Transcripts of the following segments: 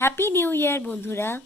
Happy new year বন্ধুরা।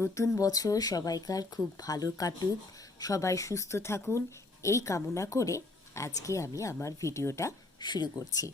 নতুন বছর সবাইকার খুব ভালো কাটুক, সবাই সুস্থ থাকুন এই কামনা করে আজকে আমি আমার ভিডিওটা শুরু করছি।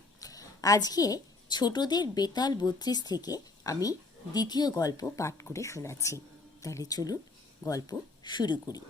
আজকে ছোটদের বেতাল 32 থেকে আমি দ্বিতীয় গল্প পাঠ করে শোনাচ্ছি। তাহলে চলুন গল্প শুরু করি।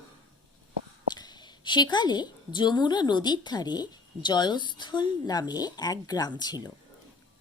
সেকালে যমুনা নদীর ধারে জয়স্থল নামে এক গ্রাম ছিল।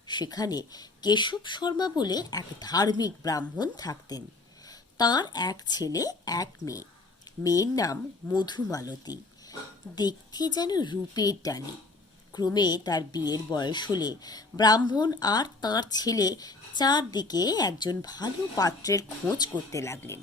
সেখানে কেশব শর্মা বলে এক ধার্মিক ব্রাহ্মণ থাকতেন। তার এক ছেলে এক মেয়ে। মেয়ের নাম মধুমালতী। দেখতে যেন রূপের ডালি। ক্রমে তার বিয়ের বয়স হলে ব্রাহ্মণ আর তার ছেলে চারদিকে একজন ভালো পাত্রের খোঁজ করতে লাগলেন।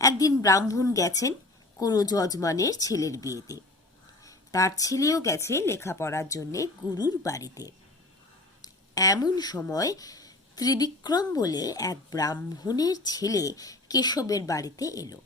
একদিন ব্রাহ্মণ গেছেন কোনো যজমানের ছেলের বিয়েতে। তার ছেলেও গেছে লেখাপড়ার জন্যে গুরুর বাড়িতে। এমন সময় ত্রিবিক্রম বলে এক ব্রাহ্মণের ছেলে কেশবের বাড়িতে এলো।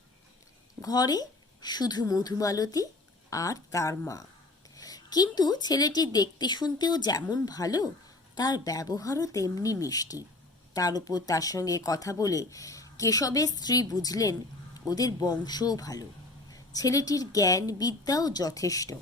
ঘরে শুধু মধুমালতী আর তার মা। কিন্তু ছেলেটি দেখতে শুনতেও যেমন ভালো, তার ব্যবহারও তেমনি মিষ্টি। তার উপর তার সঙ্গে কথা বলে কেশবের স্ত্রী বুঝলেন ওদের বংশও ভালো, ছেলেটির জ্ঞান বিদ্যাও যথেষ্ট।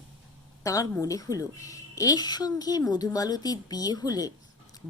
তার মনে হলো এর সঙ্গে মধুমালতীর বিয়ে হলে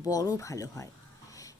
বড় ভালো হয়।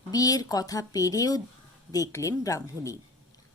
বিয়ের কথা পেরেও দেখলেন ব্রাহ্মণী।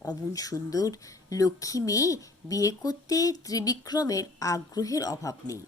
অমন সুন্দর লক্ষ্মী মেয়ে বিয়ে করতে ত্রিবিক্রমের আগ্রহের অভাব নেই।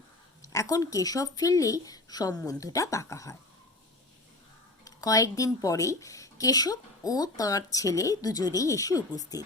এখন কেশব ফিরলেই সম্বন্ধটা পাকা হয়। কয়েকদিন পরেই কেশব ও তাঁর ছেলে দুজনেই এসে উপস্থিত।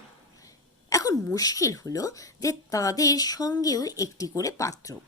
এখন মুশকিল হলো যে তাদের সঙ্গেও একটি করে পাত্র।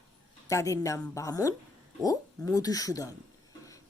তাদের নাম বামন ও মধুসূদন।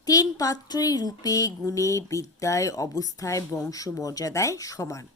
তিন পাত্রই রূপে গুণে বিদ্যায় অবস্থায় বংশমর্যাদায় সমান।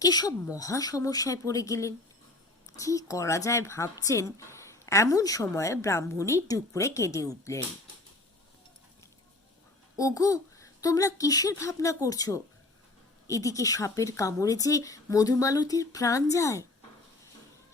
কেশব মহা সমস্যায় পড়ে গেলেন। কি করা যায় ভাবছেন, এমন সময় ব্রাহ্মণী টুক করে কেঁদে উঠলেন। ওগো, তোমরা কিসের ভাবনা করছো? এদিকে সাপের কামড়ে যে মধুমালতীর প্রাণ যায়।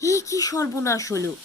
এ কি সর্বনাশ হলো!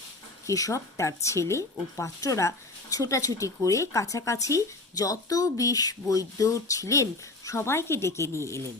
কেশব, তার ছেলে ও পাত্ররা ছোটাছুটি করে কাছাকাছি যত বিষ বৈদ্য ছিলেন সবাইকে ডেকে নিয়ে এলেন।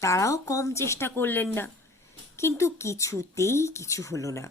তারাও কম চেষ্টা করলেন না, কিন্তু কিছুতেই কিছু হলো না।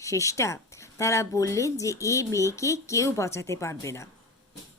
শেষটা তারা বললেন যে এ মেয়েকে কেউ বাঁচাতে পারবে না,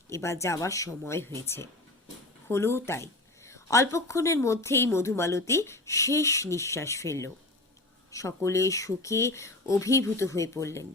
এবার যাওয়ার সময় হয়েছে। হলোও তাই। অল্পক্ষণের মধ্যেই মধুমালতী শেষ নিঃশ্বাস ফেলল। সকলে সুখে অভিভূত হয়ে পড়লেন।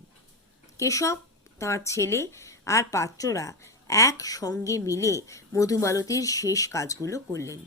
কেশব, তাঁর ছেলে আর পাত্ররা একসঙ্গে মিলে মধুমালতীর শেষ কাজগুলো করলেন।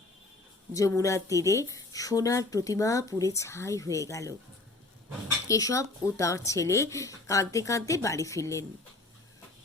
যমুনার তীরে সোনার প্রতিমা পুড়ে ছাই হয়ে গেল। কেশব ও তাঁর ছেলে কাঁদতে কাঁদতে বাড়ি ফিরলেন।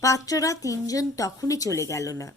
পাত্ররা তিনজন তখনই চলে গেল না।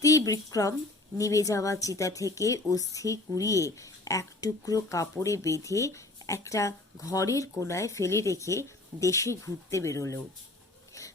ত্রিবিক্রম নিভে যাওয়া চিতা থেকে অস্থি কুড়িয়ে এক টুকরো কাপড়ে বেঁধে একটা ঘরের কোনায় ফেলে রেখে দেশে ঘুরতে বেরোলো।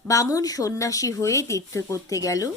বামন সন্ন্যাসী হয়ে তীর্থ করতে গেল।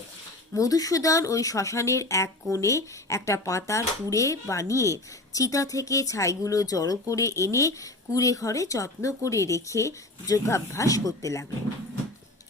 মধুসূদন ওই শ্মশানের এক কোণে একটা পাতার কুড়ে বানিয়ে চিতা থেকে ছাইগুলো জড়ো করে এনে কুড়ে ঘরে যত্ন করে রেখে যোগাভ্যাস করতে লাগলো।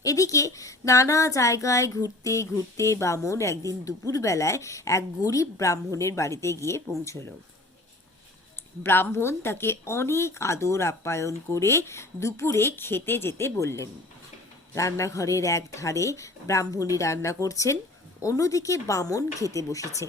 এদিকে নানা জায়গায় ঘুরতে ঘুরতে বামন একদিন দুপুরবেলায় এক গরিব ব্রাহ্মণের বাড়িতে গিয়ে পৌঁছল। ব্রাহ্মণ তাকে অনেক আদর আপ্যায়ন করে দুপুরে খেতে যেতে বললেন। রান্নাঘরের এক ধারে ব্রাহ্মণী রান্না করছেন, অন্যদিকে বামন খেতে বসেছে।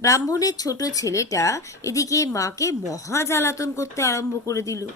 ব্রাহ্মণের ছোট ছেলেটা এদিকে মাকে মহা জ্বালাতন করতে আরম্ভ করে দিল।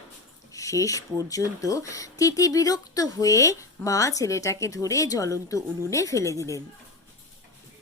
শেষ পর্যন্ত তিতি বিরক্ত হয়ে মা ছেলেটাকে ধরে জ্বলন্ত উনুনে ফেলে দিলেন।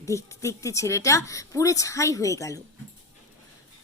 দেখতে দেখতে ছেলেটা পুড়ে ছাই হয়ে গেল।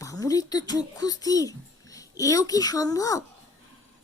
বামুনের তো চক্ষু স্থির, এও কি সম্ভব?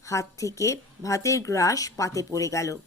হাত থেকে ভাতের গ্রাস পাতে পড়ে গেল।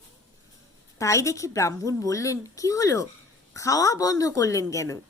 তাই দেখে ব্রাহ্মণ বললেন, কি হলো, খাওয়া বন্ধ করলেন কেন?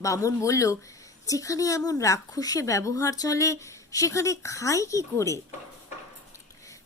বামন বলল, যেখানে এমন রাক্ষসে ব্যবহার চলে সেখানে খাই কি করে?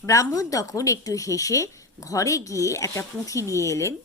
ব্রাহ্মণ তখন একটু হেসে ঘরে গিয়ে একটা পুঁথি নিয়ে এলেন।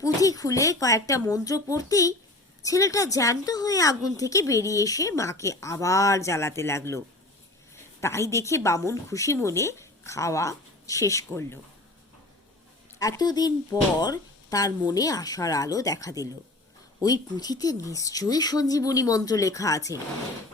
পুঁথি খুলে কয়েকটা মন্ত্র পড়তেই ছেলেটা জ্যান্ত হয়ে আগুন থেকে বেরিয়ে এসে মাকে আবার জ্বালাতে লাগলো। তাই দেখে বামন খুশি মনে খাওয়া শেষ করল। এতদিন পর তার মনে আশার আলো দেখা দিল। ওই পুঁথিতে নিশ্চয়ই সঞ্জীবনী মন্ত্র লেখা আছে।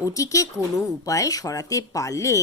ওটিকে কোনো উপায়ে সরাতে পারলে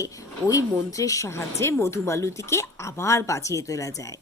ওই মন্ত্রের সাহায্যে মধুমালতীকে আবার বাঁচিয়ে তোলা যায়।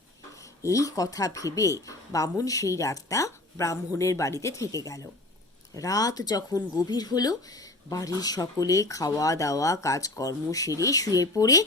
এই কথা ভেবে বামন সেই রাতটা ব্রাহ্মণের বাড়িতে থেকে গেল। রাত যখন গভীর হলো, বাড়ির সকলে খাওয়া দাওয়া কাজকর্ম সেরে শুয়ে পড়ে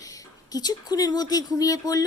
কিছুক্ষণের মধ্যে ঘুমিয়ে পড়ল।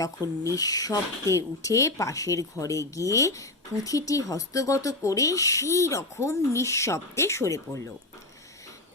তখন নিঃশব্দে উঠে পাশের ঘরে গিয়ে পুঁথিটি হস্তগত করে সেই রকম নিঃশব্দে সরে পড়ল।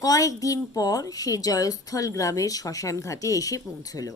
কয়েকদিন পর সে জয়স্থল গ্রামের শ্মশান ঘাটে এসে পৌঁছল।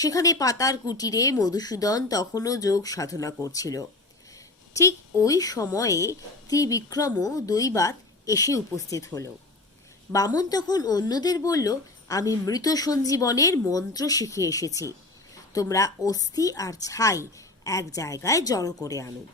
সেখানে পাতার কুটিরে মধুসূদন তখনও যোগ সাধনা করছিল। ঠিক ওই সময়ে ত্রিবিক্রমও দৈবাৎ এসে উপস্থিত হল। বামন তখন অন্যদের বলল, আমি মৃত সঞ্জীবনের মন্ত্র শিখে এসেছি, তোমরা অস্থি আর ছাই এক জায়গায় জড়ো করে আনো।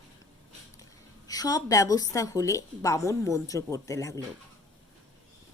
সব ব্যবস্থা হলে বামন মন্ত্র পড়তে লাগলো।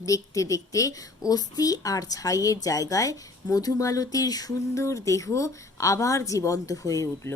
দেখতে দেখতে অস্থি আর ছাইয়ের জায়গায় মধুমালতীর সুন্দর দেহ আবার জীবন্ত হয়ে উঠল।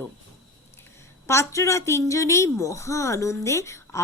পাত্ররা তিনজনেই মহা আনন্দে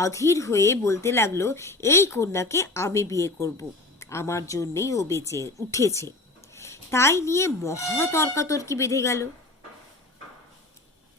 অধীর হয়ে বলতে লাগলো, এই কন্যাকে আমি বিয়ে করব, আমার জন্যেই ও বেঁচে উঠেছে। তাই নিয়ে মহা তর্কাতর্কি বেঁধে গেল।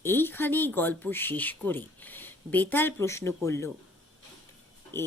এইখানেই গল্প শেষ করে বেতাল প্রশ্ন করল,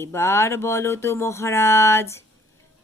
এবার বলো তো মহারাজ,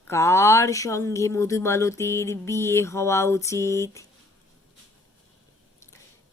কার সঙ্গে মধুমালতীর বিয়ে হওয়া উচিত?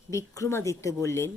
বিক্রমাদিত্য বললেন,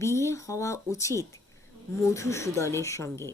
বিয়ে হওয়া উচিত মধুসূদনের সঙ্গে,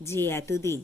যে এতদিন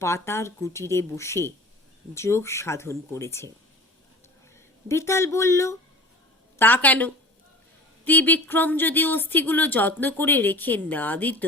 পাতার কুটিরে বসে যোগ সাধন করেছে। বেতাল বলল, তা কেন? ত্রিবিক্রম যদি অস্থিগুলো যত্ন করে রেখে না দিত,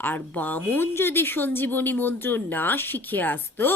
আর বামন যদি সঞ্জীবনী মন্ত্র না শিখে আসতো,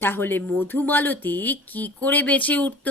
তাহলে মধুমালতী কি করে বেঁচে উঠত?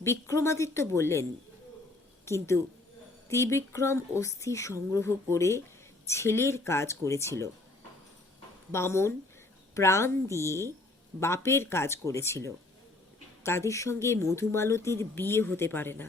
বিক্রমাদিত্য বললেন, কিন্তু ত্রিবিক্রম অস্থি সংগ্রহ করে ছেলের কাজ করেছিল, বামন প্রাণ দিয়ে বাপের কাজ করেছিল, তাদের সঙ্গে মধুমালতীর বিয়ে হতে পারে না।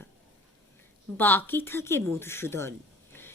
বাকি থাকে মধুসূদন,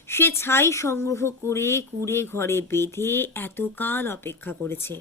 সে ছাই সংগ্রহ করে কুড়ে ঘরে বেঁধে এতকাল অপেক্ষা করেছে,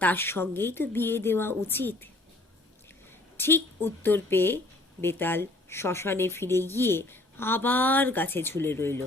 তার সঙ্গেই তো বিয়ে দেওয়া উচিত। ঠিক উত্তর পেয়ে বেতাল শ্মশানে ফিরে গিয়ে আবার গাছে ঝুলে রইল,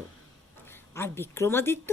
আর বিক্রমাদিত্য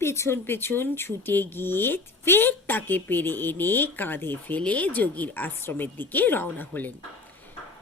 পেছন পেছন ছুটে গিয়ে ফের তাকে পেরে এনে কাঁধে ফেলে যোগীর আশ্রমের দিকে রওনা হলেন।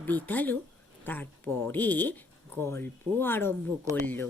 বেতালও তারপরে গল্প আরম্ভ করল।